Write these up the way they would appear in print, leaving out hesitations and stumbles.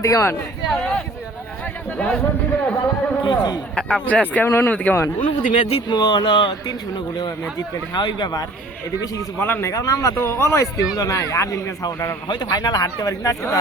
অনুভূতি কেমন? আপনার আজকে অনুভূতি কেমন? অনুভূতি ম্যাচ জিতবো হলো 3-0 গোলে ম্যাচ জিতবে স্বাভাবিক ব্যাপার, এতে বেশি কিছু বলার নাই, কারণ আমরা তো অলওয়েজ টিম তো নাই আর্জেন্টিনা সাপোর্টার, হয়তো ফাইনালে হারতে পারি কিন্তু আজকে তো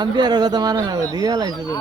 আম্পিয়ারের কথা মানে না দিয়া লাইছে তো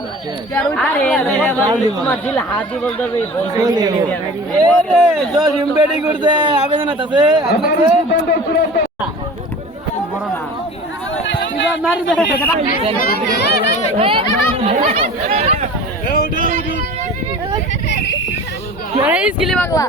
আরে তোমার দিল হাতি বলতে হবে রে জজ ইমবেডি করতে আবেদন আছে বড় না ইবা মারি দে কে ইসকিলি বাংলা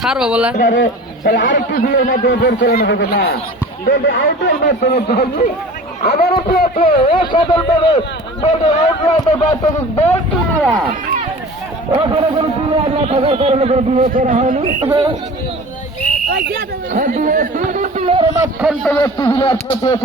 ছাড়বো বলা আরেকটি দিনের মধ্যে পরিচালনা হবে না, আউটের মাধ্যমে আবারও পেয়েছে ওখানে কোনো প্লেয়ার না থাকার কারণে কোনো বিয়ে করা হয়নি। মাঝখান থেকে একটি প্লেয়ার পেয়েছে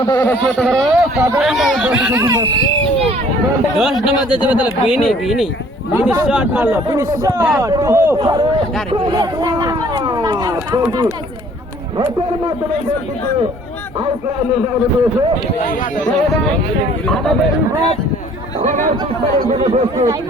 10 নম্বর যেতে হবে তাহলে বিনি বিনি বিনি শট মারলো বিনি শট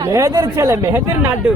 মেহেদের ছেলে মেহেদের নাড্ডু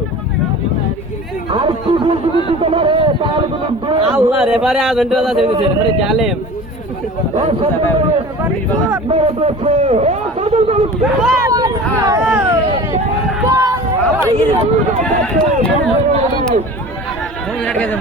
আল্লাহ এবারে আর্জেন্টিনা আছে এবারে জালেম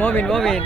মমিন মমিন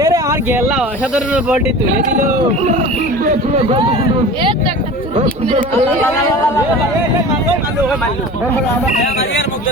এরে আর গেল অসাধারণ বলটি তুলে দিল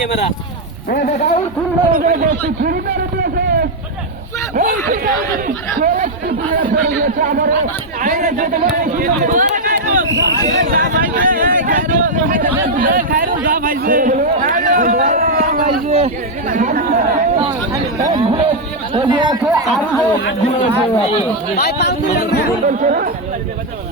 ক্যামেরা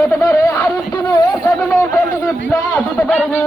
হতে পারে আর তিনি দিতে পারেনি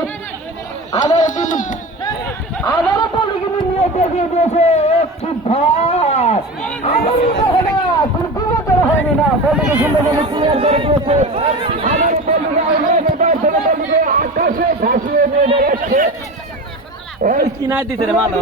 আবারও বলটি কিন্তু নিয়ে দেখিয়ে দিয়েছে একটি ভাগ হয়নি না বলটিকে সুন্দরভাবে ক্লিয়ার করে দিয়েছে আবারও বলটিকে আকাশে ভাসিয়ে নিয়ে বেড়াচ্ছে ওই কিনাই দিতে রে ভালো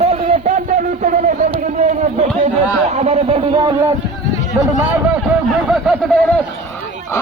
বলটিকে টানতে নিতে গেলে বলটিকে নিয়ে দেখিয়ে দিয়েছে আবারও বলটিকে আনলেন বলটি মার রাখছে গোলটা কাছে দেবে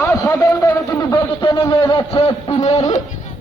আর সাধারণভাবে কিন্তু বলটি টেনে নিয়ে যাচ্ছে প্রিমিয়ারি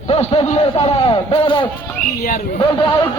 10টা দিনের তারা বলটি আউট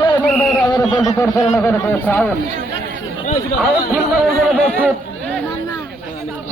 বলটি পরিচালনা করে পেয়েছে আউট আউট ফিল্ড করে গেলে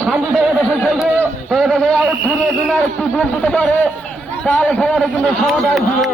শান্তি থেকে দেশে চলবে তবে আউট ফিরিয়ে দিনে একটি গোল দিতে পারে তাহলে খেলাটা কিন্তু সমাধান ফিরে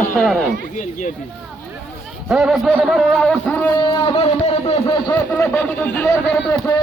আসতে পারে আউট ফিরে আবার মেরে দিয়েছে সে তুলে বলটিকে ক্লিয়ার করে দিয়েছে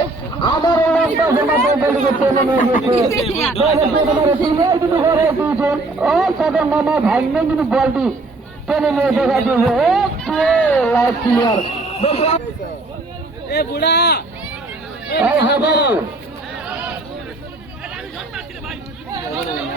আবার বলটিকে টেনে নিয়ে গিয়েছে কিন্তু ঘরে দিয়েছেন ও সাধারণ মামা ভাঙবেন কিন্তু বলটি টেনে নিয়ে দেখা দিয়েছে লাস্ট ক্লিয়ার এ বুড়া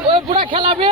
ওই বুড়া খেলাবে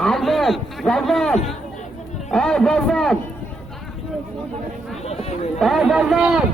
আহমেদ জামান জামান জামান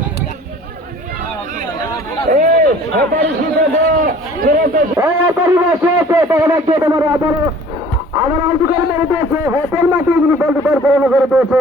আমার আলটু করে মেরে দিয়েছে হোটেল মাঠে বলতে পরিচালনা করে দিয়েছে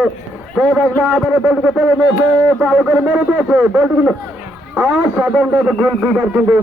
আবার বলটিকে তুলে নিয়েছে ভালো করে মেরে দিয়েছে বলটি কিন্তু আর সাধারণত গোল বিদার কিন্তু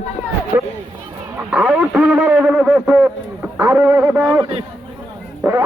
আউট ফিরে মারে গেলে বসে আর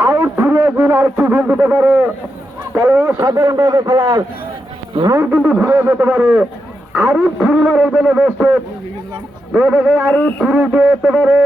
আউট ফিরে দিন আর একটু গোল দিতে পারে তাহলে সাধারণভাবে খেলার জোর কিন্তু ফিরে যেতে পারে আরো ফিরে মারে গেলে বসে আরো ফিরে যেতে পারে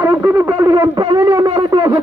আরো কিন্তু বলটিকে টেনে নিয়ে মেরে দিয়েছে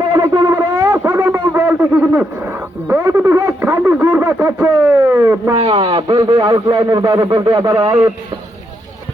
বলটি কিন্তু বলটি দিকে খান্ডি ঘুরবা খাচ্ছে না বলটি আউটলাইনের বাইরে বলটি আবার আউট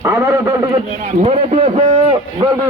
আবারও বলটিকে মেরে দিয়েছে বলটি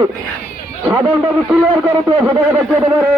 সাধারণভাবে ক্লিয়ার করে দিয়েছে দেখা যাচ্ছে এবারে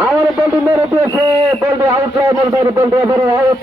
আবার বলটি মেরে দিয়েছে বলটি আউটলাইনের বাইরে বলটি আবার আউট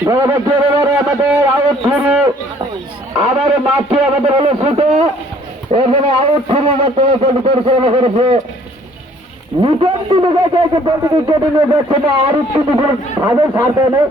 দেখা যাচ্ছে এবারে আমাদের আউট শুরু আবার মাঠে আমাদের হলো ছুটে এখানে আউট শুরু বলটি পরিচালনা করেছে নিচের দিকে যাচ্ছে বলটিকে কেটে নিয়ে যাচ্ছে না আর একটু ভাবে ছাড়তে নেই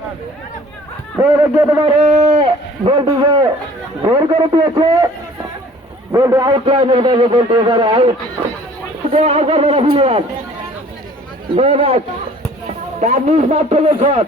যেতে পারে বলটিকে বের করে দিয়েছে বলটি আউটলাইনের বাইরে বলটি এবারে আউট তার নিজ মাঠ থেকে শট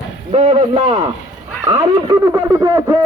না আর একটু বলটি পেয়েছে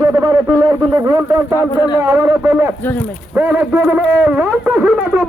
যেতে পারে প্লেয়ার কিন্তু গোল টান জন্য আবারও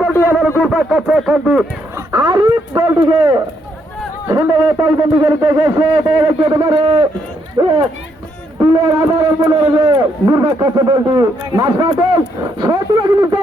বলটি আবার গোল পাক কাছে এখানটি আর বলটিকে সুন্দর তালবন্দি করে দেখেছে যেতে পারে প্লেয়ার আবার মনে হবে দুর্ভাগ কাছে বলটি মাঝখানে সত্যি কিন্তু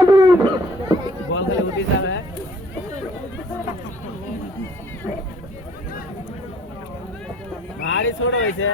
ভারী ছোট হয়েছে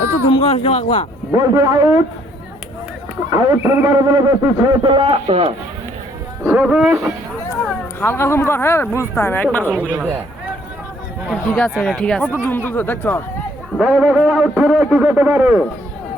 একটু ধুমকা আসলে পাগলা বলটি আউট আউট পরিবারের বলে বসছি ছেড়ে তোলা সবুজ হালকা ঘুম কর হ্যাঁ বুঝতে হবে একবার ঘুম করে ঠিক আছে ঠিক আছে কত ধুম তো দেখছ বড় বড় আউট ফিরে কি করতে পারে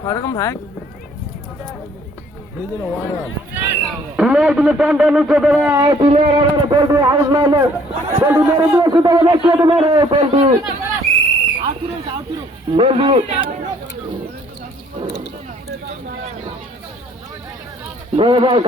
এরকম ভাই প্লেয়ার কিন্তু টানটা নিচে দেবে প্লেয়ার আবার বলটি আউট নামে বলটি মেরে দিয়েছে তবে দেখিয়ে দেবে বলটি বলটি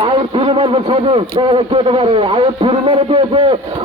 আউট ফিরে মারবে সবুজ খেতে পারে আউট ফিরে মেরে দিয়েছে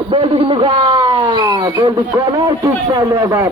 বলটি কিন্তু বলটি কর্নার কিক পাইল আবার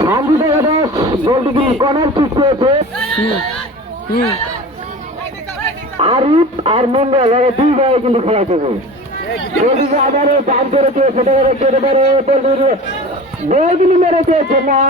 শান্তি দেখা দাস বলটি কিন্তু কর্নার কিক পেয়েছে আরিফ আর মঙ্গল দুই ভাই কিন্তু খেলা থেকে বলটিকে আবারও চার করে দিয়েছে খেতে পারে বল কিন্তু মেরে দিয়েছে না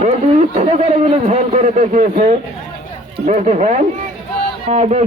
বলটি ইচ্ছে করে কিন্তু ফোন করে দেখিয়েছে বলতে ফোন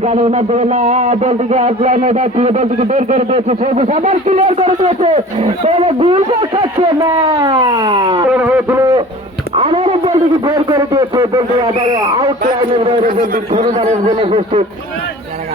গানের মাধ্যমে না বলটিকে আউটলাইনে ডাকিয়ে বলটিকে বের করে দিয়েছে সবুজ আবার ক্লিয়ার করে দিয়েছে তাহলে ভুল খাচ্ছে না হয়েছিল আমারও বলটিকে বের করে দিয়েছে বলটি আবার আউটলাইনের বাইরে বলটি থ্রুবারের জন্য প্রস্তুত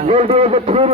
বলটি হচ্ছে থ্রু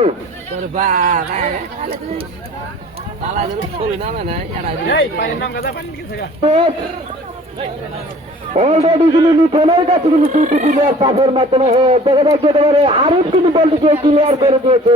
অলরেডি কিন্তু নিথনের কাছে কিন্তু দুটি প্লেয়ার পাশের মাধ্যমে দেখা যাচ্ছে এবারে আরিফ কিন্তু বলটিকে ক্লিয়ার করে দিয়েছে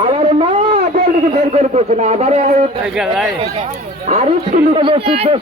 আবার না বলটিকে বের করে দিয়েছে না আবার আরিফ কিন্তু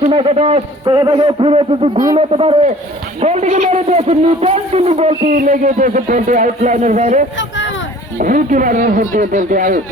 সীমা কথা ফিরে কিন্তু ভুল হতে পারে বলটিকে মেরে দিয়েছে নিথন কিন্তু বলটি লেগে দিয়েছে বলটি আউটলাইনের বাইরে ভুল কিভাবে হচ্ছে বলটি আউট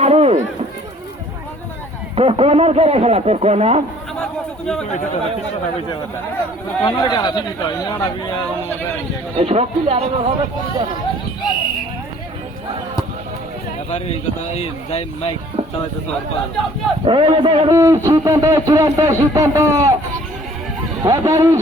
আরো তোর কর্নার করে খেলা তোর কর্নার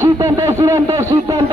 সিদ্ধান্ত সিদ্ধান্ত সিদ্ধান্ত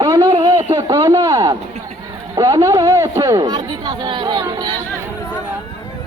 কর্নার হয়েছে কর্নার হয়েছে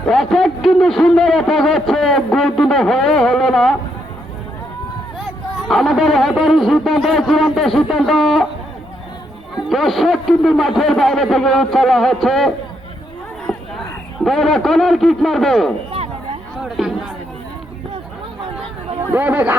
অ্যাটাক কিন্তু সুন্দর অ্যাটাক হচ্ছে গোল কিন্তু হয়ে হলো না আমাদের হ্যাপারি চূড়ান্ত সিদ্ধান্ত দর্শক কিন্তু মাঠের বাইরে থেকে চলা হচ্ছে কর্নার কিক মারবে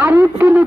আরিফ কিন্তু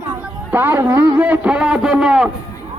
তার নিজের খেলার জন্য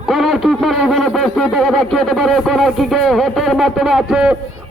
কর্নার কিক মারার জন্য প্রস্তুত দেখা যাক কি হতে পারে কর্নার কিকে হেটের মাধ্যমে আছে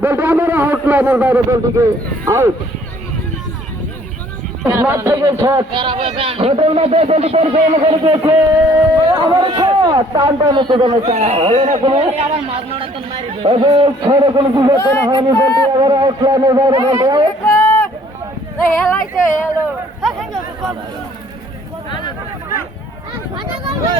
বলতে আমরা আউট লাইনের বাইরে বলটিকে আউট মাঠ থেকে শট হেটের মধ্যে বলটি পরিচালনা করে দিয়েছে আবার শট টানটা মতো জমেছে হলো না কোনো ছেড়ে কোনো বিবেচনা হয়নি বলটি আবার আউট লাইনের বাইরে বলটি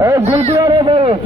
আউট গুলটি আরে বল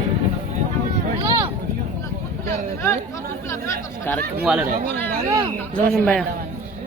कार्यक्रम वाले रहे জসিম ভাইয়া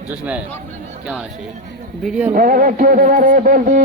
जिसमें क्या होना चाहिए ভিডিও বলটি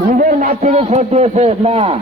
নিজের মাঠ থেকে শট দিয়েছে না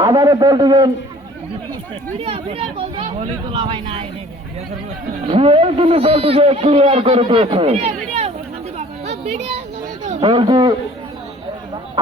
আবারও বলটিকে কিন্তু বলটিকে ক্লিয়ার করে দিয়েছে বলটি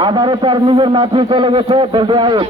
আবারও তার নিজের মাঠে চলে গেছে বলটি আউট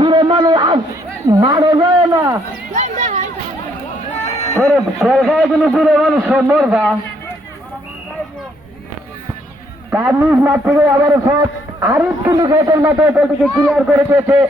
দূরে মানুষ মারা যায় না খেলখায় কিন্তু দূরে মানুষ মরবা তার নিজ মাঠ থেকে আবারও সব আরিফ কিন্তু খেটের মাঠে বলটিকে ক্লিয়ার করে দিয়েছে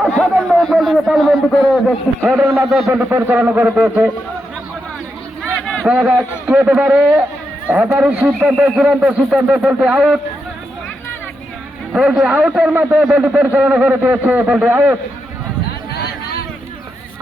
অসাধারণ বলটিকে তালবন্দি করে খেটের মাঠে বলটি পরিচালনা করে দিয়েছে কি হতে পারে হ্যাপারি চূড়ান্ত সিদ্ধান্ত বলটি আউটের মাধ্যমে বলটি পরিচালনা করে দিয়েছে বলটি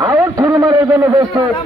আউট থ্রি মারের জন্য প্রস্তুত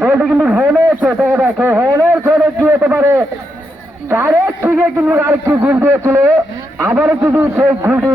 বলটি কিন্তু হেনেছে দেখা দেখে হেনের ছেড়ে কি হতে পারে ডাইরেক্ট থেকে কিন্তু আরেকটি গোল দিয়েছিল আবারও কিন্তু সেই গোলটি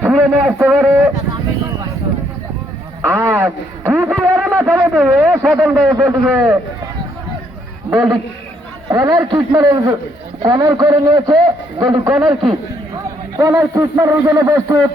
ফিরে নিয়ে আসতে পারে আর দুটি মাথা মতো সাধারণ বলটি কর্নার কিক কর্নার করে নিয়েছে বলটি কর্নার কিক মারার জন্য প্রস্তুত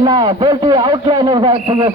না বলটি আউটলাইনের বাইরে থেকে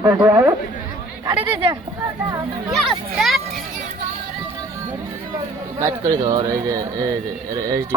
বলটি আউট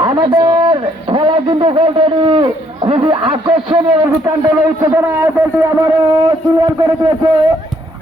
আমাদের খেলা কিন্তু অলরেডি খুবই আকর্ষণীয় অভিযান উচ্চতনা বলটি আমারও ক্লিয়ার করে দিয়েছে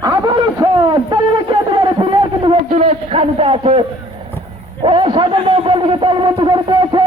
আবারও প্লেয়ার কিন্তু খানিতে আছে ও সাধারণ বলটিকে তালবন্দি করে দিয়েছে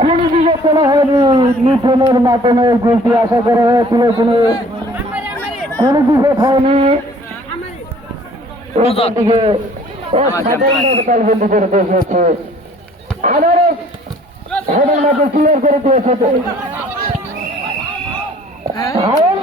কোনো বিবেচনা হয়নি নিপুণের মাধ্যমে গোলটি আশা করা হয়েছিল কোনো বিভেদ হয়নি দিকে সাধারণভাবে তালবন্দি করে দিয়েছে আবারও হেডের মাধ্যমে ক্লিয়ার করে দিয়েছে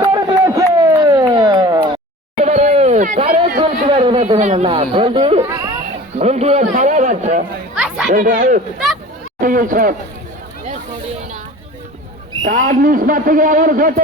করে দিয়েছে না গোলটি সারা যাচ্ছে তার নিজ মাঠ থেকে আবার শট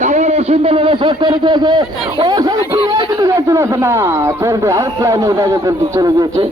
খাবার সুন্দরভাবে শট করে দিয়েছে ও সব ক্লিয়ার কিন্তু যাচ্ছে না বলটি আউটলাইনের বাইরে বলটি চলে গিয়েছে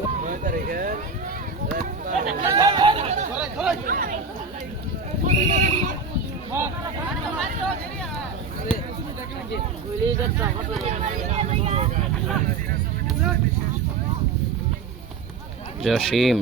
জসিম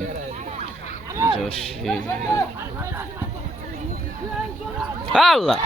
আল্লাহ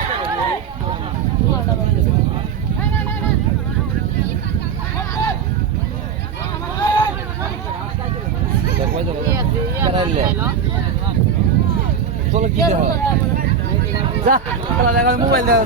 মোবাইল দেখো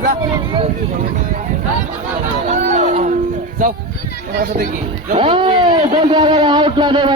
যাও দেখি আউটলাইনের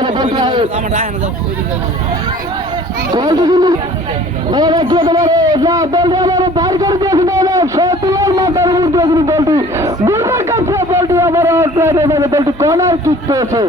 কর্নার কিক পেয়েছে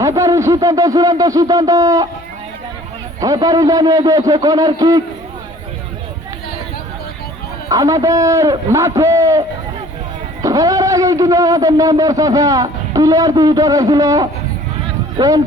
হ্যাপারি সিদ্ধান্ত হ্যাপারি জানিয়ে দিয়েছে কর্নার কিক। আমাদের মাঠে খেলার আগে কিন্তু আমাদের মেম্বার সাফা প্লেয়ার দুইটা হয়েছিল,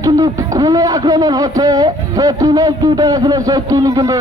কিন্তু খুলে আক্রমণ হচ্ছে। যে টিমের দুইটা হয়েছিল সেই টিম কিন্তু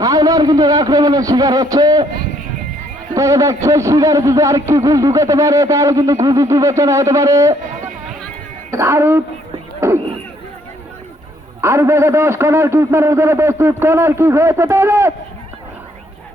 ফাইনাল কিন্তু আক্রমণের শিকার হচ্ছে। দেখা যাচ্ছে শিকার যদি আরেকটি গোল ঢুকাতে পারে তাহলে কিন্তু খুবই বিবেচনা হতে পারে। আর দেখা 10 কর্নার কিক মারার জন্য প্রস্তুত। কর্নার কিক হয়েছে তাহলে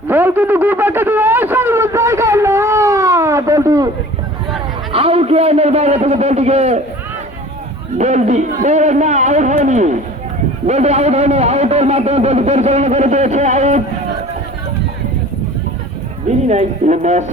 বল কিন্তু বলটি আউট লাইনের বাইরে থেকে বলটিকে না আউট হয়নি, বলটি আউট হয়নি। আউটের মাধ্যমে বলটি পরিচালনা করে দিয়েছে। আউট দিনই নাই ম্যাচ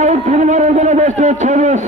আউট ফিরে মারার জন্য প্রস্তুত। 26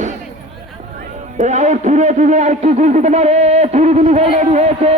এই আউট ফিরে ফিরে আর কি গোল দিতে পারে। ফিরে তিনি গোল রেডি হয়েছে।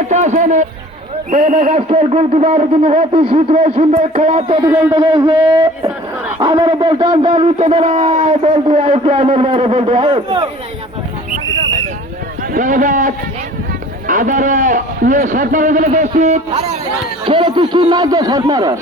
একটা আসেনি আজকের গোলকিপার কিন্তু অতি শীঘ্র সুন্দর খেলা প্রতিযোগিতা রয়েছে। আমার বলটা নিতে বেড়ায় বলটি আউট লাইনের বাইরে বলটি আউট। দেখা যাক আবারও শট মারার জন্য প্রস্তুত। ছেলে কি মারছে শট মারা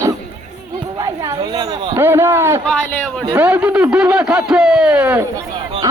বল কিন্তু দুর্বা খাচ্ছে।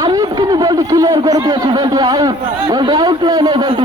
আরিফ কিন্তু বলটি ক্লিয়ার করে দিয়েছে। বলটি আউট লাইনের বলটি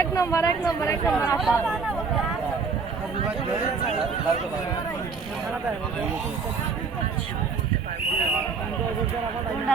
এক নম্বর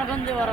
গঞ্জে বড়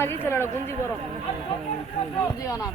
লাগিয়েছিল গুঞ্জি বড় গুঞ্জিও না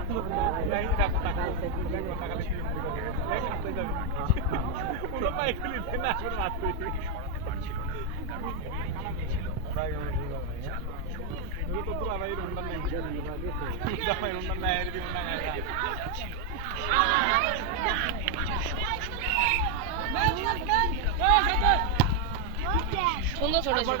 সুন্দর ছোট ছোট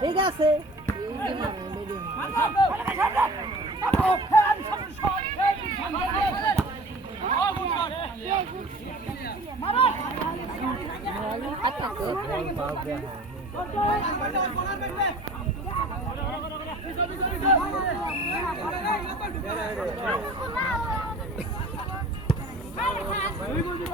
ঠিক আছে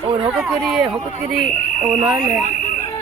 और होको करी वो नॉन है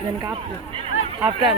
जन का हाफ टाइम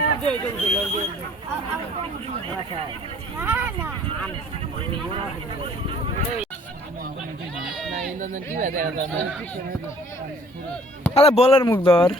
আরে বলের মুখ ধর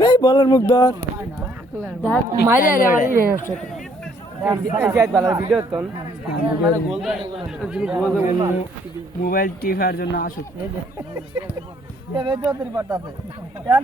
এই বলের মুখ ধর मारे रे मारे रे যাই বালার ভিডিও তন মোবাইল টিভার জন্য আসুক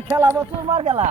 খেলা বছর মার খেলা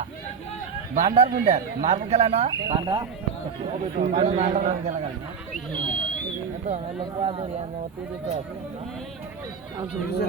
ভান্ডার ভুন্ডার মার খেলা না ভান্ডার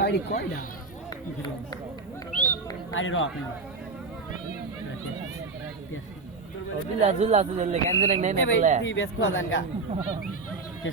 আইডি কয়টা আইডি র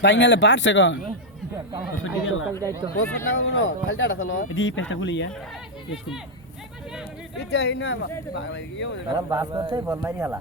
ফাইনালে বাড়ছে কোন দি পেছটা খুলিয়া ইচ্ছা হই না বাস করতে বল মারি হালা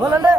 বলেন রে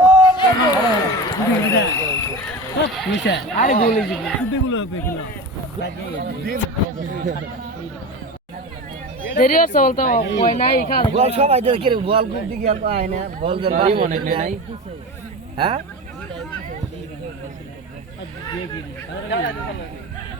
নিচে আরে গোলে জিবি কুবে গুলো হবে কিলো দেরি আছে বলতো ওই নাই খান বল সবাই দেখে বল গুপ দিকে আর পায় না বল দের বাড়ি মনে নাই হ্যাঁ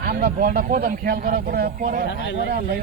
আমরা বলটা প্রথম খেয়াল করার পরে পরে পরে আমরা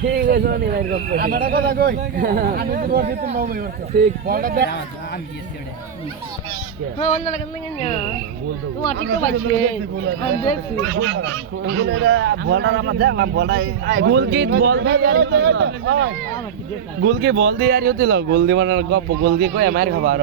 ঠিক আছে নি ভাই আমরা কথা কই আমি তো বলছি তুমি নবই করছো ঠিক বলটা দেখ আমি দিয়েছি ওটা হ্যাঁ অন্য লাগে না তোমার ঠিক তো বাজছে আমি দেখছি বলটা আমরা দেখলাম বলটা গোল কে বল দিয়ে আর হতে লাগ গোল দিয়ে মানে গপ গোল দিয়ে কই মার খাবা আর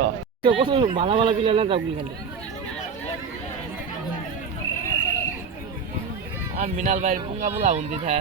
কত ভালো ভালো পিলে না যাবি খালি আর মিনাল ভাই পুঙ্গা বলা উন্দি থা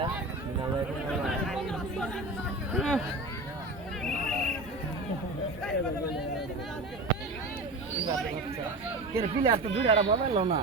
কে প্লেয়ার তো দুইটা বলাইলো না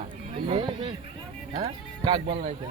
হ্যাঁ কাক বল লাইছে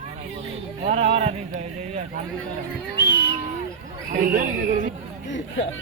ওরা ওরা দিন তো এই শান্তি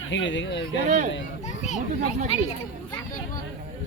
ঠিক আছে মোটু সাপ নাকি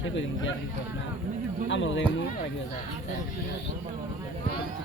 সে কই দিন আমরা দেইনু আর কি আছে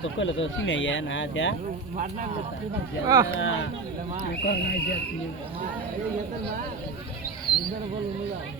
তো কইলো তো সিনে ইয়া না যা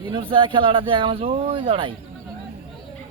ইনুর সা খেলাটা দেখ আমার ওই জড়াই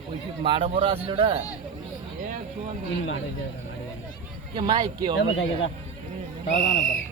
ওই মাড় বড় আছে ওটা ইন মারে যা কে মাইক কে ও এমন জায়গা তাও জানা পড়ে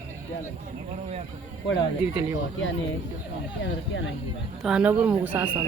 কোড়া দিতে লিও কি আনে কি আনে তো আনগর মুখ সাসাম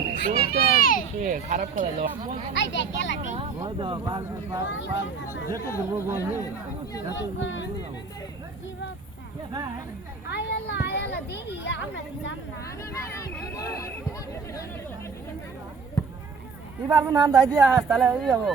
সে খারাপ খেলালো আই দেখ খেলা দি যেতে দেবো বল হে আয়ালা দেখি আমরা জান না এবার তো নাম দাই দিয়া তাহলে এই যাবো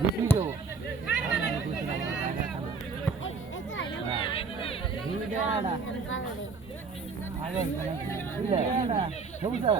বিপি যাবো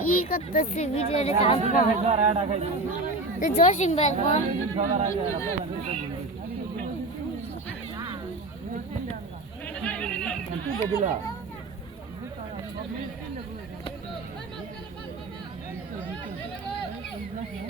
ই করতেছে ভিডিও রে কাজ তো জোশিং বেল ফোন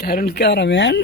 কারণ ক্যামেরাম্যান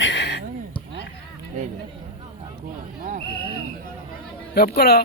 গপ করো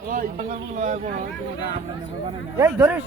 এই ধরিস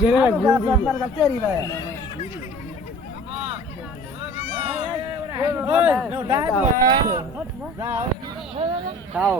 জেরা আপনার কাছে রি ভাই ওই নো ডাইট যাও খাও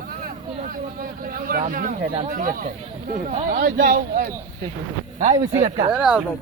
রাম দিন খাই রাম সিগারেট খাই এই যাও এই সিগারেট খা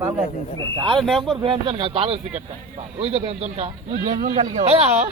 পাবলা সিগারেট খা আরে নেম্বর ব্যঞ্জন খা পারে সিগারেট খা ওই যে ব্যঞ্জন খা তুই গেমন গালি কে এই আও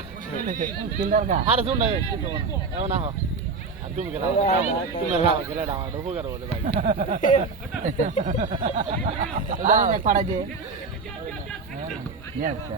কিন্ডার খা আরে শুন না কিছু না এমন আহ আর তুমি গেলা তুমি গেলা ডাওয়া ডবো করে বলে ভাই জানি দেখ পাড়া যে নিয়ে আচ্ছা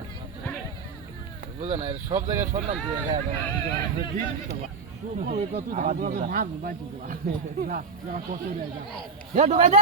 বুঝা না সব জায়গায় সম্মান দিয়ে খায় ঢুকাই দে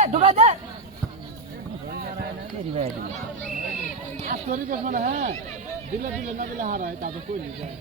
হ্যাঁ দিলে দিলে না দিলে হারায় তাদের কই যায়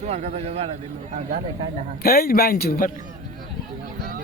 তোমার কথা বাড়া দিল জানে খাই না এই বাইনচু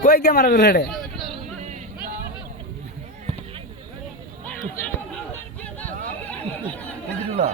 কই ক্যামেরা করে রে বুঝলো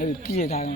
এই পিছে থাক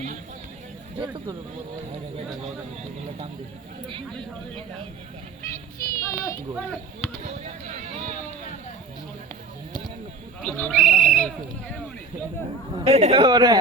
ওরে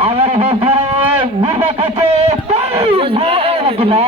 আমার গুরবা কাছে না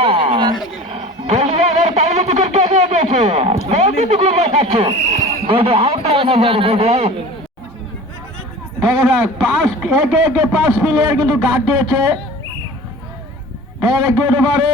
বলিয়ার তাইলে তো করতে গেছে বলি তো গুরবা কাছে বলি আউট না বলি দেখো না পাঁচ একে 5 প্লেয়ার কিন্তু গার্ড দিয়েছে দেখা গিয়ে পারে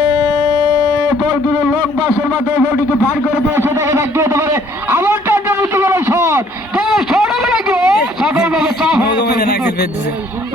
বল কিন্তু লং পাসের মাধ্যমে বলটিকে পার করে দিয়েছে দেখা গিয়ে পারে আবার টাকা উঠে গেল শট শট হবে নাকি সাধারণভাবে চাপ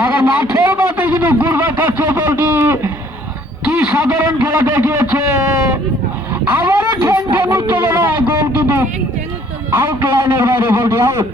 আবার মাঠের মধ্যে কিন্তু গুরবার কাছে বলটি কি সাধারণ খেলা দেখিয়েছে আবারও ঠ্যাং ঠ্যাং উঠতে গেল গোল কিন্তু আউট লাইনের বাইরে বলটি আউট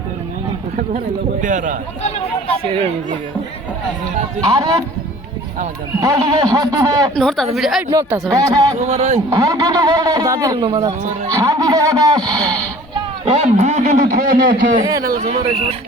আরে বলটিকে শট দিবে নড়তা ভিডিও এই নড়তা সব দাদির নো মাদার শান্তি দাস এক দুই কিন্তু খেয়ে নিয়েছে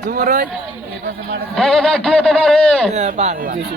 ঝুমর দেখা যাক কি হতে পারে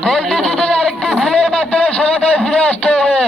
গোলটি থেকে আরেকটি ভুলের মাধ্যমে সমতায় ফিরে আসতে হবে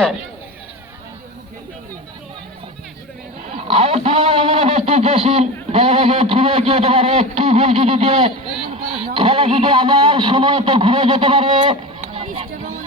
আউট জসিম দেখা যাক ঘুরে কি হতে পারে একটি গোল যদি দিয়ে খেলা যদি আবার সময়তে ঘুরে যেতে পারে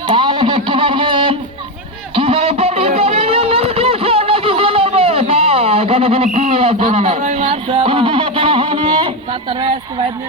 তাহলে দেখতে পারবেন কিভাবে এখানে কোনো প্লেয়ার জন্য নাই কিন্তু যতটা হয়নি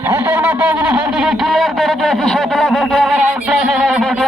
হাতের মাথায় যদি বলটিকে ক্লিয়ার করে দিয়েছে সতেরো বলতে আবার আউট লাইনে বলতে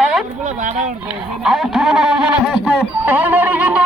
আউট থেকে মারার জন্য প্রস্তুত অলরেডি কিন্তু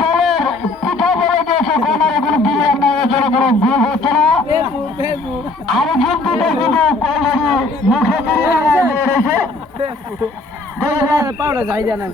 দলের পিঠা বলে দিয়েছে কর্নারে কোনো প্লেয়ার নাই এছাড়া কোনো গোল হচ্ছে না আরো কিন্তু কিন্তু অলরেডি মুখে রয়েছে পাউডার যাই জানা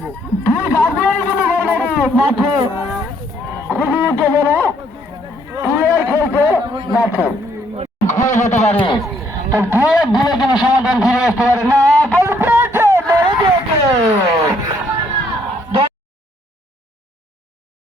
দুই গাছগুলোই কিন্তু অলরেডি মাঠে খুবই উঠে গেল প্লেয়ার খেলতে মাঠে হয়ে যেতে পারে তো ভুলে ভুলে কোনো সমাধান ফিরে আসতে পারে না